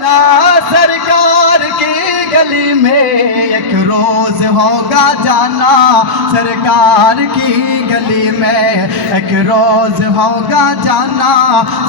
سرکار کی گلی میں ایک روز ہوگا جانا، سرکار کی گلی میں ایک روز ہوگا جانا،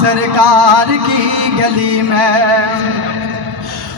سرکار کی گلی میں۔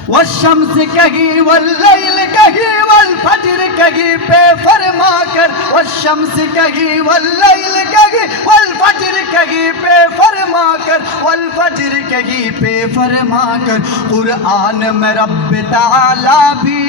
والشمس کہیں واللیل کہیں والفجر کہیں پہ فرما کر، والشمس کہیں واللیل کہیں والفجر کہیں پہ فرما کر، والفجر کہیں پہ فرما کر، قرآن میں رب تعالیٰ بھی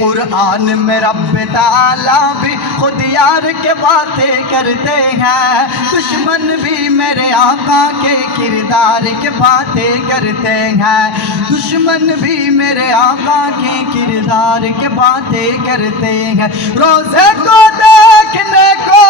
قرآن میں رب تعالیٰ بھی خود یار کے باتیں کرتے ہیں، دشمن بھی میرے آقا کے کردار کے باتیں کرتے ہیں، دشمن بھی میرے آقا کے کردار کے باتیں کرتے ہیں۔ روزے کو دیکھنے کو